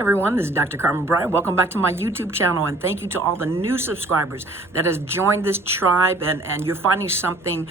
everyone, this is Dr. Carmen Bryant. Welcome back to my YouTube channel, and thank you to all the new subscribers that has joined this tribe, and you're finding something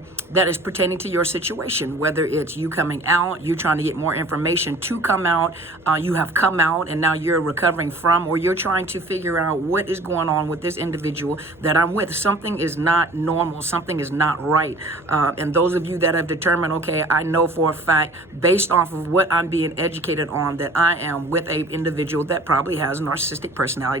that is pertaining to your situation, whether it's you coming out, you're trying to get more information to come out, you have come out and now you're recovering from, or you're trying to figure out what is going on with this individual that I'm with. Something is not normal, something is not right. And those of you that have determined, okay, I know for a fact, based off of what I'm being educated on, that I am with a individual that probably has narcissistic personality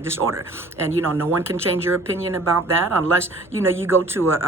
disorder. And no one can change your opinion about that unless you go to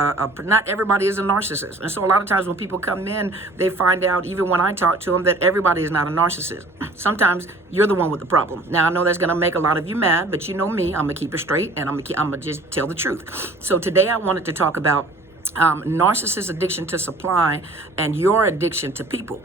not everybody is a narcissist. And so a lot of times when people come in, they find out, even when I talk to them, that everybody is not a narcissist. Sometimes you're the one with the problem. Now, I know that's going to make a lot of you mad, but you know me, I'm going to keep it straight, and I'm going to just tell the truth. So today I wanted to talk about narcissist addiction to supply and your addiction to people.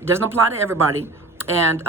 It doesn't apply to everybody. And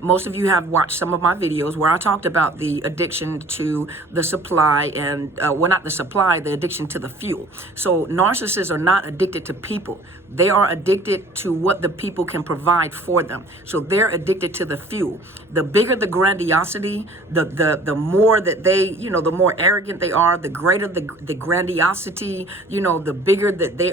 most of you have watched some of my videos where I talked about the addiction to the supply and, well, not the supply, the addiction to the fuel. So narcissists are not addicted to people. They are addicted to what the people can provide for them. So they're addicted to the fuel. The bigger the grandiosity, the more that they, the more arrogant they are, the greater the grandiosity, the bigger that they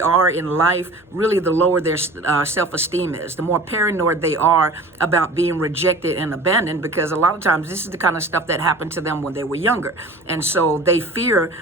are in life, really the lower their self-esteem is, the more paranoid they are about being rejected and abandoned, because a lot of times this is the kind of stuff that happened to them when they were younger. And so they fear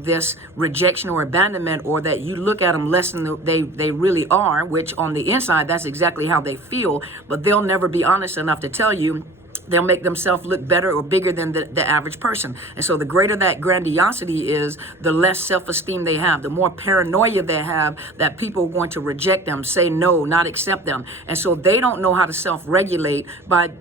this rejection or abandonment, or that you look at them less than they really are, which on the inside, that's exactly how they feel, but they'll never be honest enough to tell you. They'll make themselves look better or bigger than the average person. And so the greater that grandiosity is, the less self-esteem they have, the more paranoia they have that people are going to reject them, say no, not accept them. And so they don't know how to self-regulate by,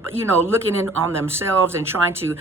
looking in on themselves and trying to,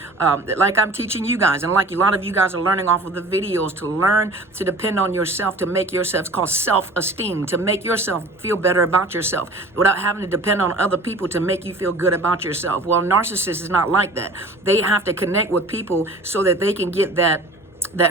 like I'm teaching you guys, and like a lot of you guys are learning off of the videos, to learn to depend on yourself, to make yourself, it's called self-esteem, to make yourself feel better about yourself without having to depend on other people to make you feel good about yourself. Well, narcissists is not like that. They have to connect with people so that they can get that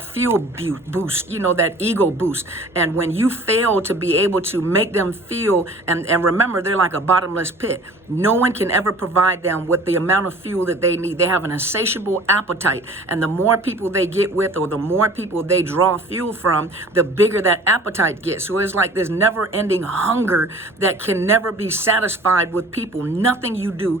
fuel boost, that ego boost. And when you fail to be able to make them feel, and remember, they're like a bottomless pit. No one can ever provide them with the amount of fuel that they need. They have an insatiable appetite. And the more people they get with, or the more people they draw fuel from, the bigger that appetite gets. So it's like this never-ending hunger that can never be satisfied with people. Nothing you do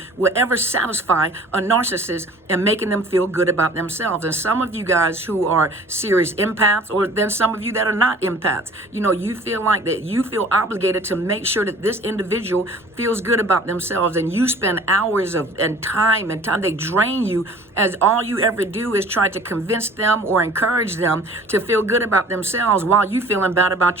will ever satisfy a narcissist and making them feel good about themselves. And some of you guys who are serious empaths, or then some of you that are not empaths, you feel like that you feel obligated to make sure that this individual feels good about themselves, and you spend hours and time, they drain you, as all you ever do is try to convince them or encourage them to feel good about themselves while you feeling bad about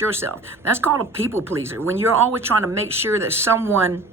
yourself. That's called a people pleaser, when you're always trying to make sure that someone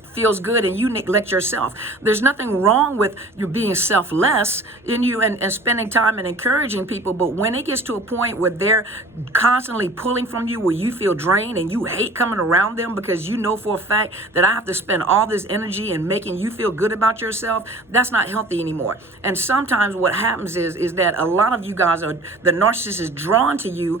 feels good and you neglect yourself. There's nothing wrong with you being selfless in you and spending time and encouraging people, but when it gets to a point where they're constantly pulling from you, where you feel drained and you hate coming around them because you know for a fact that I have to spend all this energy in making you feel good about yourself, that's not healthy anymore. And sometimes what happens is that a lot of you guys the narcissist is drawn to you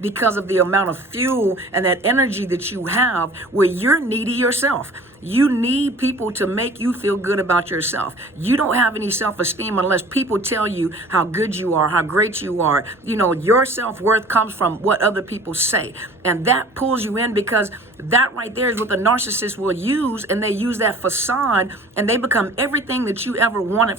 because of the amount of fuel and that energy that you have, where you're needy yourself. You need people to make you feel good about yourself. You don't have any self-esteem unless people tell you how good you are, how great you are. Your self-worth comes from what other people say. And that pulls you in, because that right there is what the narcissist will use. And they use that facade, and they become everything that you ever wanted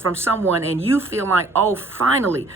from someone. And you feel like, oh, finally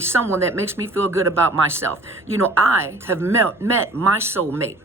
someone that makes me feel good about myself. I have met my soulmate.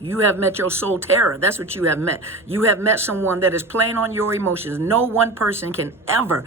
You have met your soul terror. That's what you have met. You have met someone that is playing on your emotions. No one person can ever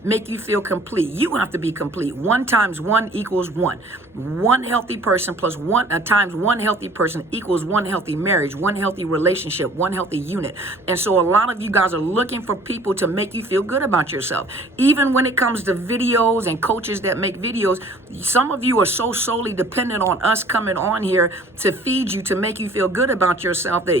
make you feel complete. You have to be complete. 1 times 1 equals 1. One healthy person plus times one healthy person equals one healthy marriage, one healthy relationship, one healthy unit. And so a lot of you guys are looking for people to make you feel good about yourself. Even when it comes to videos and coaches that make videos, some of you are so solely dependent on us coming on here to feed you, to make you feel good about yourself, that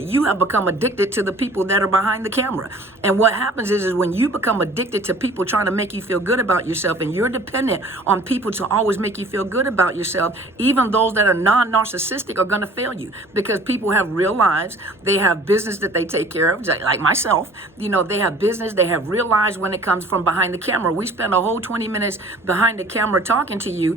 you have become addicted to the people that are behind the camera. And what happens is when you become addicted to people trying to make you feel good about yourself, and you're dependent on people to always make you feel good about yourself, even those that are non-narcissistic are going to fail you, because people have real lives. They have business that they take care of, like myself. They have business, they have real lives when it comes from behind the camera. We spend a whole 20 minutes behind the camera talking to you,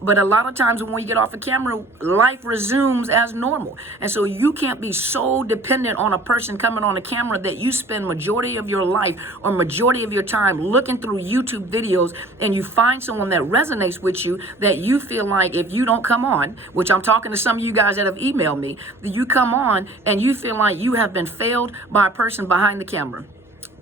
but a lot of times when we get off the camera, life resumes as normal. And so you can't be so dependent on a person coming on the camera that you spend majority of your life or majority of your time looking through YouTube videos, and you find someone that resonates with you, that you feel like if you don't come on, which I'm talking to some of you guys that have emailed me, that you come on and you feel like you have been failed by a person behind the camera.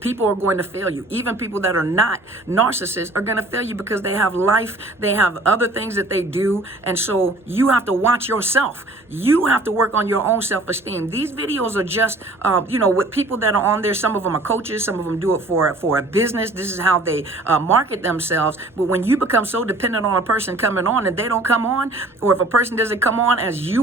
People are going to fail you. Even people that are not narcissists are going to fail you, because they have life, they have other things that they do. And so you have to watch yourself. You have to work on your own self-esteem. These videos are just, with people that are on there. Some of them are coaches. Some of them do it for a business. This is how they market themselves. But when you become so dependent on a person coming on and they don't come on, or if a person doesn't come on as you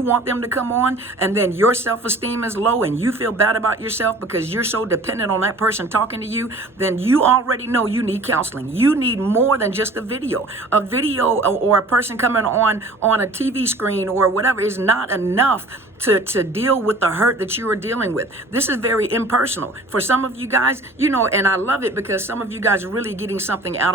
want them to come on, and then your self-esteem is low and you feel bad about yourself because you're so dependent on that person talking to you, then you already know you need counseling. You need more than just a video. A video or a person coming on a TV screen or whatever is not enough to deal with the hurt that you are dealing with. This is very impersonal. For some of you guys, and I love it because some of you guys are really getting something out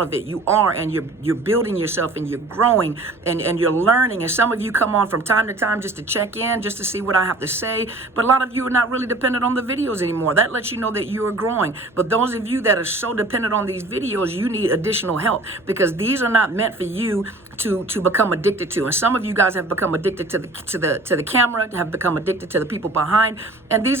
of it. You are, and you're building yourself, and you're growing, and you're learning. And some of you come on from time to time just to check in, just to see what I have to say. But a lot of you are not really dependent on the videos anymore. That lets you know that you are growing. But those of you that are so dependent on these videos, you need additional help, because these are not meant for you to become addicted to. And some of you guys have become addicted to the camera, have become addicted to the people behind. And these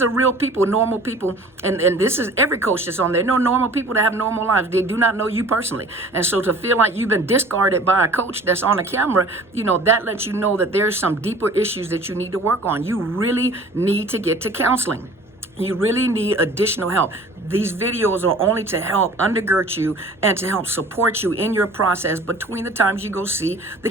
are real people, normal people. And this is every coach that's on there. No, normal people that have normal lives. They do not know you personally. And so to feel like you've been discarded by a coach that's on a camera, that lets you know that there's some deeper issues that you need to work on. You really need to get to counseling. You really need additional help. These videos are only to help undergird you and to help support you in your process between the times you go see the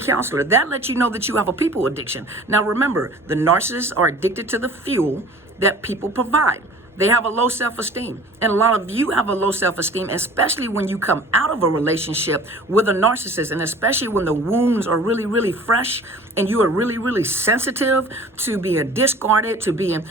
counselor. That lets you know that you have a people addiction. Now remember, the narcissists are addicted to the fuel that people provide. They have a low self-esteem. And a lot of you have a low self-esteem, especially when you come out of a relationship with a narcissist, and especially when the wounds are really, really fresh and you are really, really sensitive to being discarded, to being,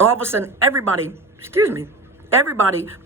all of a sudden, everybody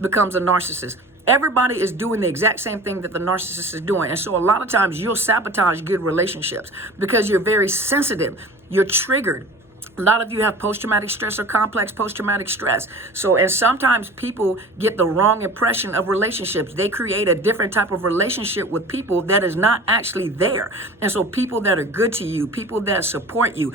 becomes a narcissist. Everybody is doing the exact same thing that the narcissist is doing. And so a lot of times you'll sabotage good relationships because you're very sensitive. You're triggered. A lot of you have post-traumatic stress or complex post-traumatic stress. So, and sometimes people get the wrong impression of relationships. They create a different type of relationship with people that is not actually there. And so people that are good to you, people that support you,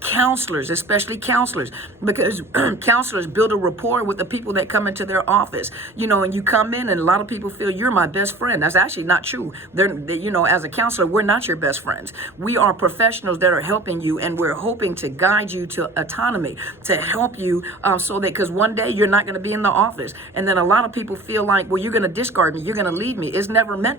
counselors, especially counselors, because counselors build a rapport with the people that come into their office, and you come in and a lot of people feel you're my best friend. That's actually not true. As a counselor, we're not your best friends. We are professionals that are helping you, and we're hoping to guide you to autonomy, to help you so that, because one day you're not going to be in the office, and then a lot of people feel like, well, you're going to discard me, you're going to leave me. It's never meant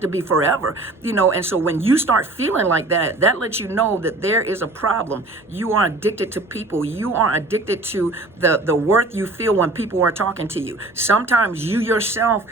to be forever, and so when you start feeling like that, that lets you know that there is a problem. You are addicted to people. You are addicted to the worth you feel when people are talking to you. Sometimes you yourself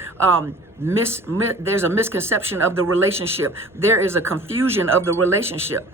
there's a misconception of the relationship. There is a confusion of the relationship.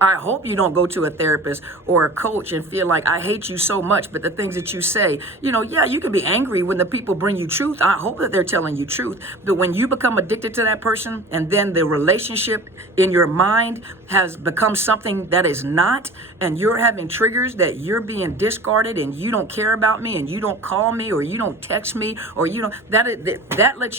I hope you don't go to a therapist or a coach and feel like I hate you so much, but the things that you say, yeah, you can be angry when the people bring you truth. I hope that they're telling you truth. But when you become addicted to that person, and then the relationship in your mind has become something that is not, and you're having triggers that you're being discarded, and you don't care about me, and you don't call me, or you don't text me, or that lets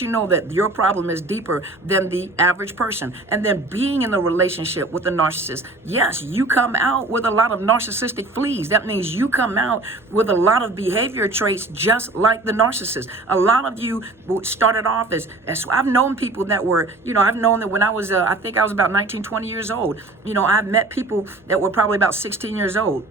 you know that your problem is deeper than the average person. And then being in a relationship with a narcissist, yes, you come out with a lot of narcissistic fleas. That means you come out with a lot of behavior traits just like the narcissist. A lot of you started off as I've known people that were, I've known that when I was, I think I was about 19, 20 years old. I've met people that were probably about 16 years old.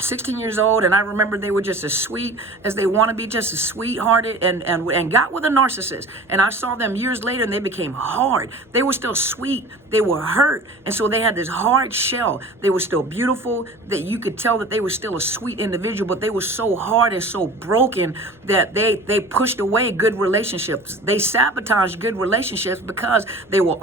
16 years old, and I remember they were just as sweet as they want to be, just as sweethearted, and got with a narcissist. And I saw them years later, and they became hard. They were still sweet. They were hurt, and so they had this hard shell. They were still beautiful. That you could tell that they were still a sweet individual, but they were so hard and so broken that they pushed away good relationships. They sabotaged good relationships because they were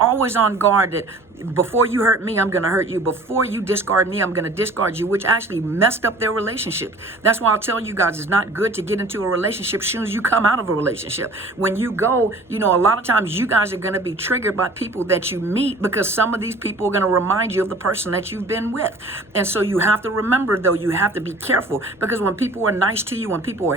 always on guard that before you hurt me, I'm going to hurt you. Before you discard me, I'm going to discard you, which actually messed up their relationship. That's why I'll tell you guys, it's not good to get into a relationship as soon as you come out of a relationship. When you go, a lot of times you guys are going to be triggered by people that you meet, because some of these people are going to remind you of the person that you've been with. And so you have to remember, though, you have to be careful, because when people are nice to you, when people are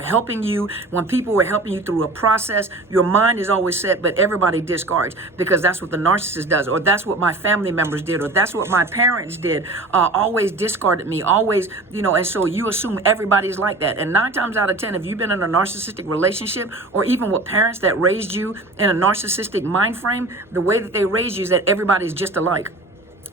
helping you, when people are helping you through a process, your mind is always set, but everybody discards, because that's what the narcissist does, or that's what my family members did, or that's what my parents did, always discarded me, always, and so you assume everybody's like that. And 9 times out of 10, if you've been in a narcissistic relationship, or even with parents that raised you in a narcissistic mind frame, the way that they raised you is that everybody's just alike.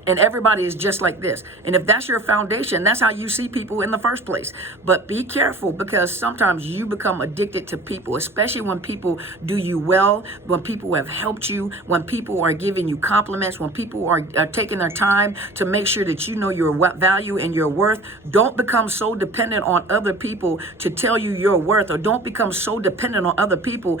And everybody is just like this. And if that's your foundation, that's how you see people in the first place. But be careful, because sometimes you become addicted to people, especially when people do you well, when people have helped you, when people are giving you compliments, when people are taking their time to make sure that you know your value and your worth. Don't become so dependent on other people to tell you your worth, or don't become so dependent on other people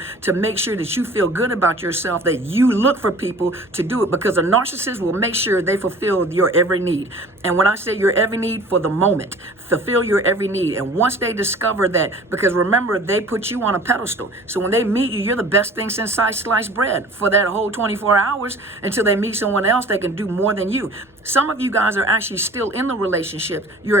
to make sure that you feel good about yourself, that you look for people to do it, because a narcissist will make sure they fulfill your every need. And when I say your every need, for the moment, fulfill your every need. And once they discover that, because remember, they put you on a pedestal. So when they meet you, you're the best thing since sliced bread for that whole 24 hours until they meet someone else that can do more than you. Some of you guys are actually still in the relationship. You're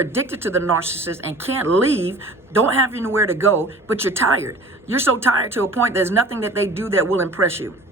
addicted to the narcissist and can't leave, don't have anywhere to go, but you're tired. You're so tired to a point there's nothing that they do that will impress you.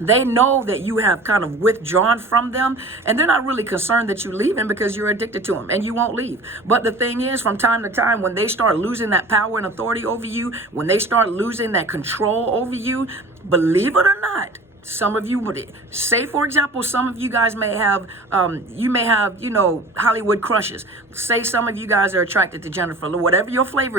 They know that you have kind of withdrawn from them, and they're not really concerned that you're leaving, because you're addicted to them and you won't leave. But the thing is, from time to time, when they start losing that power and authority over you, when they start losing that control over you, believe it or not, some of you would say, for example, some of you guys may have, Hollywood crushes. Say some of you guys are attracted to Jennifer, whatever your flavor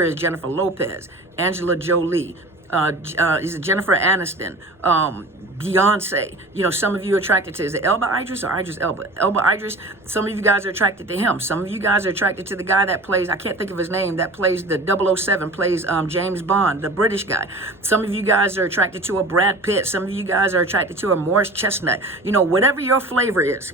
is, Jennifer Lopez, Angela Jolie, is it Jennifer Aniston, Beyonce. Some of you are attracted to, is it Elba Idris or Idris Elba? Elba Idris. Some of you guys are attracted to him. Some of you guys are attracted to the guy that plays, I can't think of his name, that plays the 007, plays James Bond, the British guy. Some of you guys are attracted to a Brad Pitt. Some of you guys are attracted to a Morris Chestnut. Whatever your flavor is,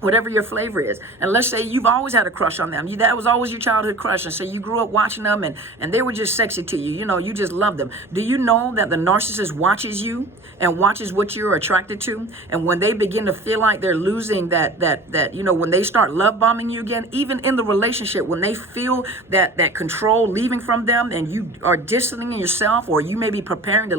whatever your flavor is. And let's say you've always had a crush on them. That was always your childhood crush. And so you grew up watching them, and they were just sexy to you. You just loved them. Do you know that the narcissist watches you and watches what you're attracted to? And when they begin to feel like they're losing that, when they start love bombing you again, even in the relationship, when they feel that control leaving from them, and you are distancing yourself, or you may be preparing to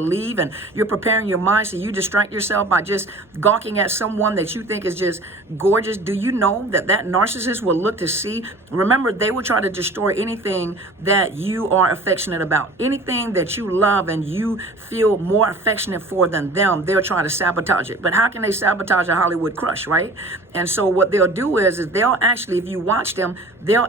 leave, and you're preparing your mind, so you distract yourself by just gawking at someone that you think is just gorgeous. Do you know that narcissist will look to see? Remember, they will try to destroy anything that you are affectionate about. Anything that you love and you feel more affectionate for than them, they'll try to sabotage it. But how can they sabotage a Hollywood crush, right? And so what they'll do is they'll actually, if you watch them, they'll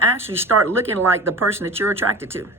actually start looking like the person that you're attracted to.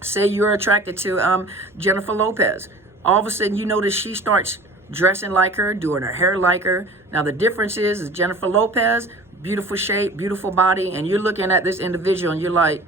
Say you're attracted to Jennifer Lopez. All of a sudden, you notice she starts dressing like her, doing her hair like her. Now the difference is Jennifer Lopez, beautiful shape, beautiful body, and you're looking at this individual and you're like,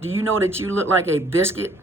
do you know that you look like a biscuit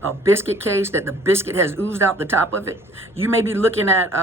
case, that the biscuit has oozed out the top of it? You may be looking at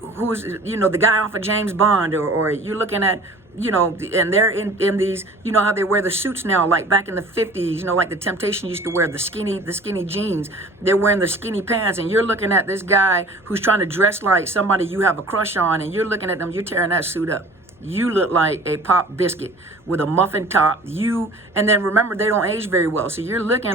who's the guy off of James Bond, or you're looking at and they're in these, how they wear the suits now, like back in the 50s, like the Temptation used to wear the skinny jeans. They're wearing the skinny pants, and you're looking at this guy who's trying to dress like somebody you have a crush on, and you're looking at them, you're tearing that suit up. You look like a pop biscuit with a muffin top. And then remember, they don't age very well. So you're looking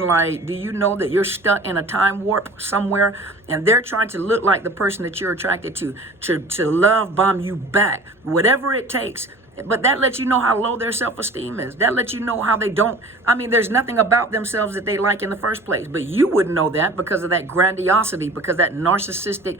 like, do you know that you're stuck in a time warp somewhere? And they're trying to look like the person that you're attracted to love bomb you back, whatever it takes. But that lets you know how low their self-esteem is. That lets you know how they don't, there's nothing about themselves that they like in the first place. But you wouldn't know that because of that grandiosity, because that narcissistic,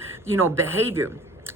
behavior.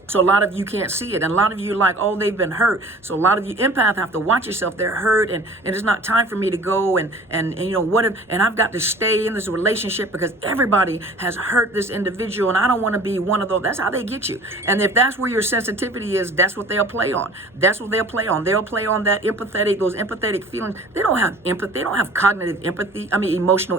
So a lot of you can't see it. And a lot of you are like, oh, they've been hurt. So a lot of you empath have to watch yourself. They're hurt and it's not time for me to go and you know, what if, and I've got to stay in this relationship because everybody has hurt this individual and I don't want to be one of those. That's how they get you. And if that's where your sensitivity is, that's what they'll play on. That's what they'll play on. They'll play on that empathetic, those empathetic feelings. They don't have empathy. They don't have cognitive empathy. Emotional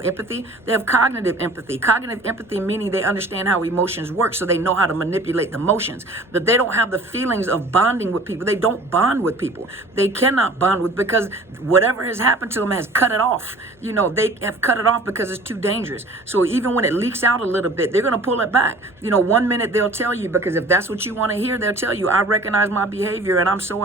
empathy. They have cognitive empathy. Cognitive empathy meaning they understand how emotions work, so they know how to manipulate the emotions. But they don't have the feelings of bonding with people. They don't bond with people. They cannot bond with, because whatever has happened to them has cut it off. You know, they have cut it off because it's too dangerous. So even when it leaks out a little bit, they're going to pull it back. You know, one minute they'll tell you, because if that's what you want to hear, they'll tell you, I recognize my behavior and I'm so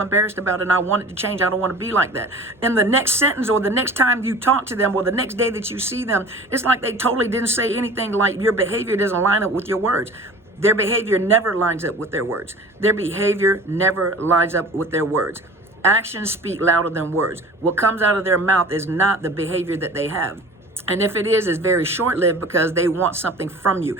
embarrassed about it and I want it to change. I don't want to be like that. In the next sentence or the next time you talk to them or the next day that you see them, it's like they totally didn't say anything, like your behavior doesn't line up with your words. Their behavior never lines up with their words. Their behavior never lines up with their words. Actions speak louder than words. What comes out of their mouth is not the behavior that they have. And if it is, it's very short-lived because they want something from you.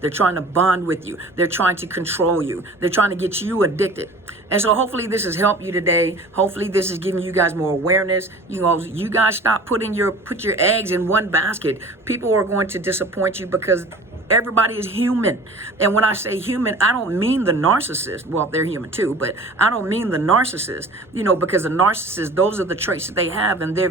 They're trying to bond with you. They're trying to control you. They're trying to get you addicted. And so hopefully this has helped you today. Hopefully this is giving you guys more awareness. You know, you guys stop put your eggs in one basket. People are going to disappoint you because everybody is human. And when I say human, I don't mean the narcissist. Well, they're human too, but I don't mean the narcissist, you know, because the narcissist, those are the traits that they have. And they're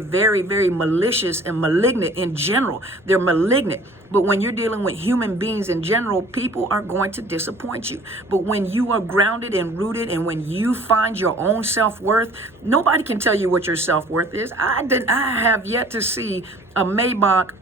very, very malicious and malignant in general. They're malignant. But when you're dealing with human beings in general, people are going to disappoint you. But when you are grounded and rooted and when you find your own self-worth, nobody can tell you what your self-worth is. I have yet to see a Maybach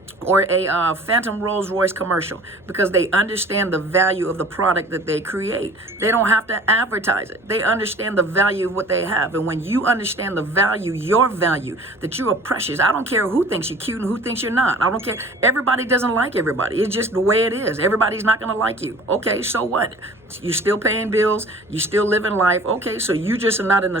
or a Phantom Rolls Royce commercial, because they understand the value of the product that they create. They don't have to advertise it. They understand the value of what they have. And when you understand the value, your value, that you are precious. I don't care who thinks you're cute and who thinks you're not. I don't care. Everybody doesn't like everybody. It's just the way it is. Everybody's not going to like you. Okay, so what? You're still paying bills. You're still living life. Okay, so you just are not in the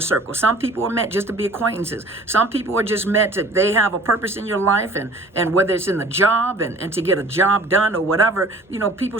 circle. Some people are meant just to be acquaintances. Some people are just meant to, they have a purpose in your life, and whether it's in the job and to get a job done or whatever, you know, people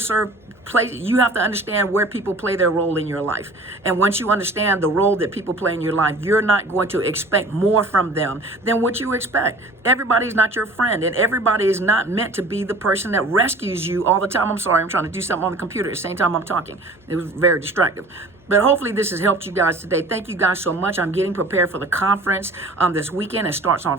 play. You have to understand where people play their role in your life. And once you understand the role that people play in your life, you're not going to expect more from them than what you expect. Everybody's not your friend, and everybody is not meant to be the person that rescues you all the time. I'm sorry, I'm trying to do something on the computer at the same time I'm talking. It was very distractive. But hopefully this has helped you guys today. Thank you guys so much. I'm getting prepared for the conference this weekend. It starts on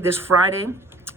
this Friday.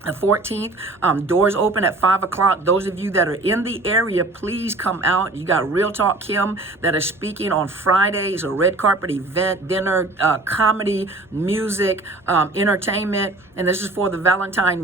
The 14th, doors open at 5 o'clock. Those of you that are in the area, please come out. You got Real Talk Kim that is speaking on Friday. It's a red carpet event, dinner, comedy, music, entertainment. And this is for the Valentine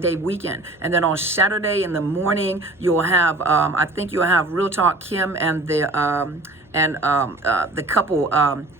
Day weekend. And then on Saturday in the morning, you'll have, I think you'll have Real Talk Kim and the couple,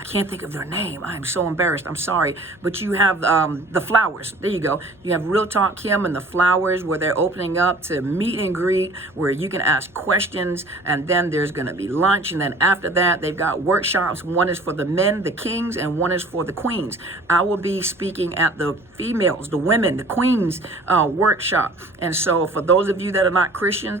I can't think of their name. I am so embarrassed. I'm sorry. But you have the Flowers. There you go. You have Real Talk Kim and the Flowers, where they're opening up to meet and greet, where you can ask questions. And then there's going to be lunch. And then after that, they've got workshops. One is for the men, the kings, and one is for the queens. I will be speaking at the females, the women, the queens workshop. And so for those of you that are not Christians,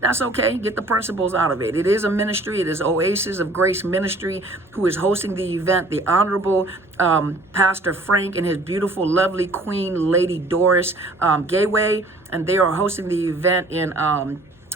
that's okay. Get the principles out of it. It is a ministry. It is Oasis of Grace Ministry who is hosting the event. The Honorable Pastor Frank and his beautiful, lovely Queen Lady Doris Gayway, and they are hosting the event in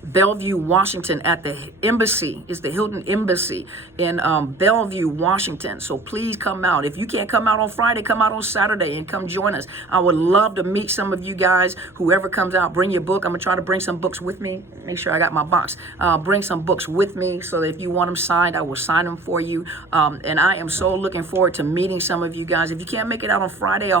Bellevue, Washington, at the embassy. It's the Hilton Embassy in Bellevue, Washington. So please come out. If you can't come out on Friday, come out on Saturday and come join us. I would love to meet some of you guys. Whoever comes out, bring your book. I'm going to try to bring some books with me. Make sure I got my box. Bring some books with me so that if you want them signed, I will sign them for you. And I am so looking forward to meeting some of you guys. If you can't make it out on Friday, I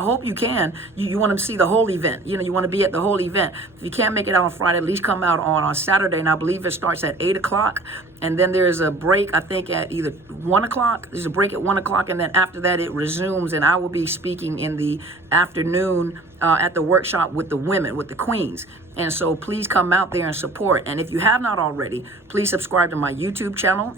hope you can. You want to see the whole event. You know, you want to be at the whole event. If you can't make it out on Friday, at least come out on Saturday, and I believe it starts at 8 o'clock. And then there's a break, I think, at either 1 o'clock. There's a break at 1 o'clock, and then after that it resumes, and I will be speaking in the afternoon at the workshop with the women, with the queens. And so please come out there and support. And if you have not already, please subscribe to my YouTube channel.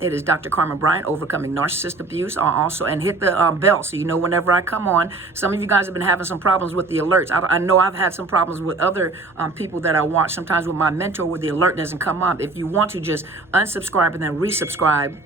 It is Dr. Carmen Bryant, Overcoming Narcissist Abuse. Also, and hit the bell so you know whenever I come on. Some of you guys have been having some problems with the alerts. I know I've had some problems with other people that I watch, sometimes with my mentor, where the alert doesn't come up. If you want to, just unsubscribe and then resubscribe.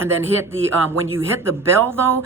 And then hit the, when you hit the bell though,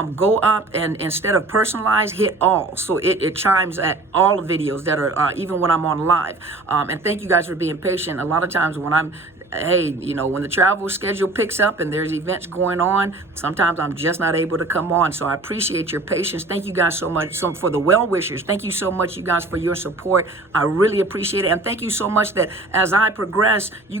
go up and instead of personalized, hit all. So it chimes at all the videos that are, even when I'm on live. And thank you guys for being patient. A lot of times when I'm, hey, you know, when the travel schedule picks up and there's events going on, sometimes I'm just not able to come on. So I appreciate your patience. Thank you guys so much for the well wishers. Thank you so much, you guys, for your support. I really appreciate it. And thank you so much that as I progress, you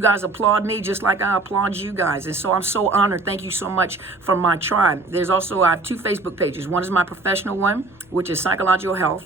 guys applaud me just like I applaud you guys. And so I'm so honored. Thank you so much from my tribe. There's also, I have 2 Facebook pages. One is my professional one, which is psychological health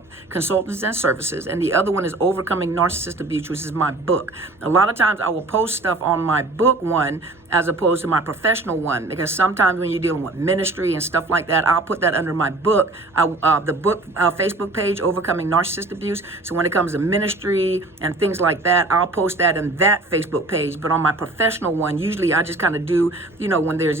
consultants and services. And the other one is Overcoming Narcissist Abuse, which is my book. A lot of times I will post stuff on my book one as opposed to my professional one, because sometimes when you're dealing with ministry and stuff like that, I'll put that under my book, the book Facebook page, Overcoming Narcissist Abuse. So when it comes to ministry and things like that, I'll post that in that Facebook page. But on my professional one, usually I just kind of do, you know, when there's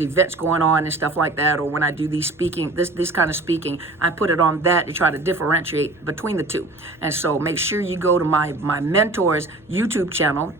events going on and stuff like that, or when I do these speaking, this kind of speaking, I put it on that to try to differentiate between the two. And so make sure you go to my mentor's YouTube channel.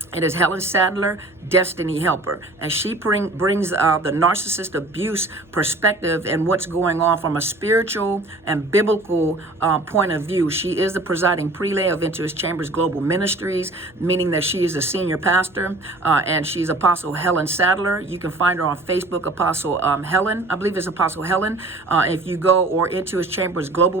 It is Helen Sadler, Destiny Helper, and she brings the narcissist abuse perspective and what's going on from a spiritual and biblical point of view. She is the presiding prelate of Into His Chambers Global Ministries, meaning that she is a senior pastor, and she's Apostle Helen Sadler. You can find her on Facebook, Apostle Helen. I believe it's Apostle Helen. If you go, or Into His Chambers Global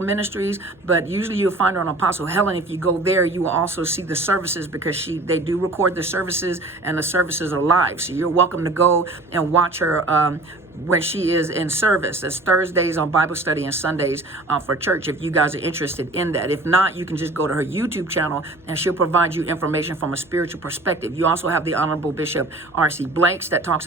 Ministries, but usually you'll find her on Apostle Helen. If you go there, you will also see the services, because they do record the services, and the services are live. So you're welcome to go and watch her when she is in service. It's Thursdays on Bible study and Sundays for church, if you guys are interested in that. If not, you can just go to her YouTube channel and she'll provide you information from a spiritual perspective. You also have the Honorable Bishop R.C. Blanks that talks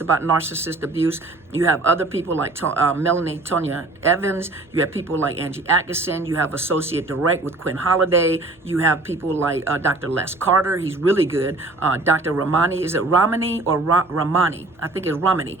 about narcissist abuse. You have other people like Melanie Tonya Evans. You have people like Angie Atkinson. You have Associate Direct with Quinn Holiday. You have people like Dr. Les Carter. He's really good. Dr. Ramani, is it Ramani or Ramani? I think it's Ramani.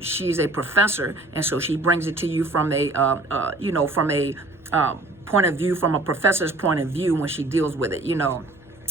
She's a professor, and so she brings it to you from a point of view, from a professor's point of view when she deals with it, you know.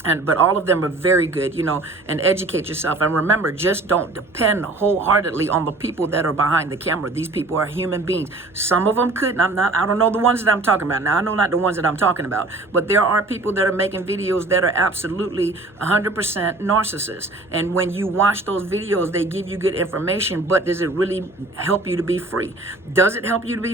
But all of them are very good, you know, and educate yourself. And remember, just don't depend wholeheartedly on the people that are behind the camera. These people are human beings. Some of them could, I don't know the ones that I'm talking about. Now, I know not the ones that I'm talking about, but there are people that are making videos that are absolutely 100% narcissists. And when you watch those videos, they give you good information, but does it really help you to be free? Does it help you to be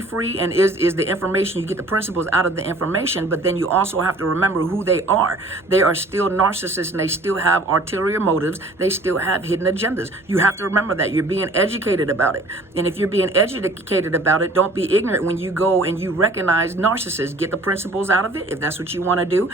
free? And is the information, you get the principles out of the information, but then you also have to remember who they are. They are still narcissists, and they still have ulterior motives. They still have hidden agendas. You have to remember that. You're being educated about it. And if you're being educated about it, don't be ignorant when you go and you recognize narcissists. Get the principles out of it if that's what you want to do,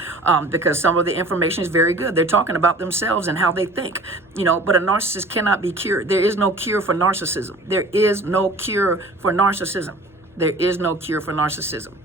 because some of the information is very good. They're talking about themselves and how they think, you know, but a narcissist cannot be cured. There is no cure for narcissism. There is no cure for narcissism. There is no cure for narcissism.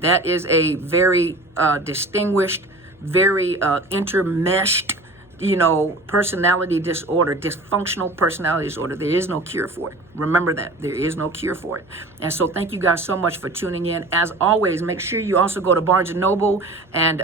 That is a very distinguished, very intermeshed, you know, personality disorder, dysfunctional personality disorder. There is no cure for it. Remember that. There is no cure for it. And so thank you guys so much for tuning in. As always, make sure you also go to Barnes & Noble, and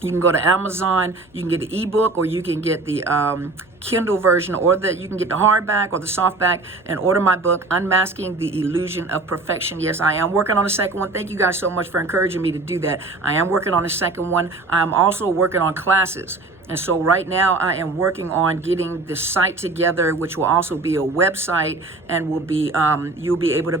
you can go to Amazon. You can get the ebook, or you can get the Kindle version, or you can get the hardback or the softback, and order my book, Unmasking the Illusion of Perfection. Yes, I am working on the second one. Thank you guys so much for encouraging me to do that. I am working on the second one. I'm also working on classes. And so right now I am working on getting the site together, which will also be a website, and will be you'll be able to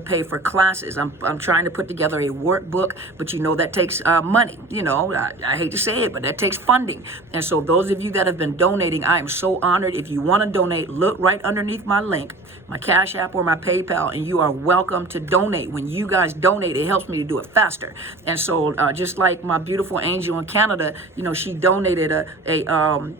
pay for classes. I'm trying to put together a workbook, but you know that takes money. You know, I hate to say it, but that takes funding. And so those of you that have been donating, I am so honored. If you want to donate, look right underneath my link, my Cash App or my PayPal, and you are welcome to donate. When you guys donate, it helps me to do it faster. And so just like my beautiful angel in Canada, you know, she donated a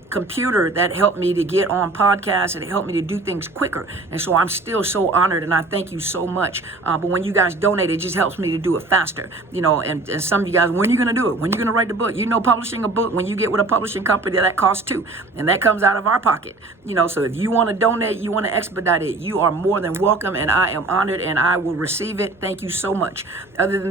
computer that helped me to get on podcasts, and it helped me to do things quicker. And so I'm still so honored, and I thank you so much. But when you guys donate, it just helps me to do it faster. You know, and some of you guys, when are you going to do it? When are you going to write the book? You know, publishing a book, when you get with a publishing company, that costs too. And that comes out of our pocket. You know, so if you want to donate, you want to expedite it, you are more than welcome, and I am honored, and I will receive it. Thank you so much. Other than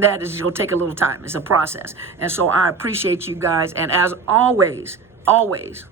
that, it's going to take a little time. It's a process. And so I appreciate you guys. And as always, always,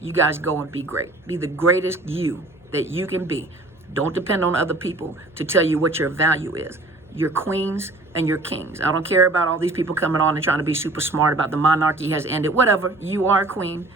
you guys go and be great. Be the greatest you that you can be. Don't depend on other people to tell you what your value is. You're queens and you're kings. I don't care about all these people coming on and trying to be super smart about the monarchy has ended. Whatever. You are a queen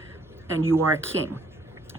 and you are a king.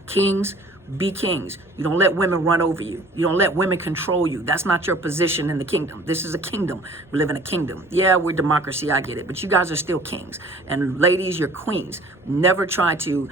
Kings, be kings. You don't let women run over you. You don't let women control you. That's not your position in the kingdom. This is a kingdom. We live in a kingdom. Yeah, we're democracy. I get it. But you guys are still kings. And ladies, you're queens. Never try to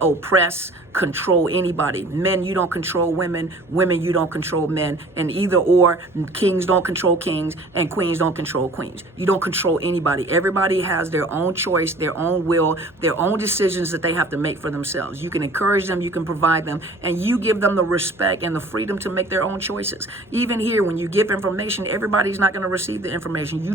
oppress, control anybody. Men, you don't control women. Women, you don't control men. And either or, kings don't control kings and queens don't control queens. You don't control anybody. Everybody has their own choice, their own will, their own decisions that they have to make for themselves. You can encourage them, you can provide them, and you give them the respect and the freedom to make their own choices. Even here, when you give information, everybody's not going to receive the information. You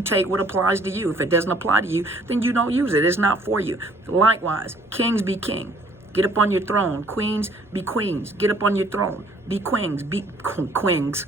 take what applies to you. If it doesn't apply to you, then you don't use it. It's not for you. Likewise, kings, be king. Get up on your throne. Queens, be queens. Get up on your throne. Be queens. Be queens.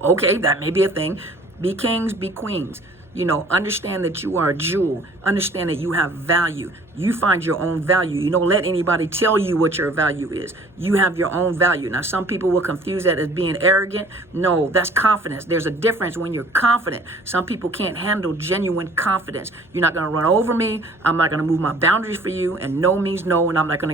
Okay, that may be a thing. Be kings, be queens. You know, understand that you are a jewel. Understand that you have value. You find your own value. You don't let anybody tell you what your value is. You have your own value. Now, some people will confuse that as being arrogant. No, that's confidence. There's a difference when you're confident. Some people can't handle genuine confidence. You're not going to run over me. I'm not going to move my boundaries for you. And no means no, and I'm not going to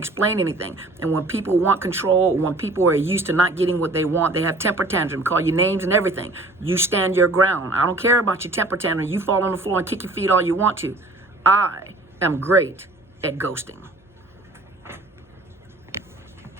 explain anything. And when people want control, when people are used to not getting what they want, they have temper tantrum, call you names and everything. You stand your ground. I don't care about your temper tantrum. You fall on the floor and kick your feet all you want to. I am great at ghosting.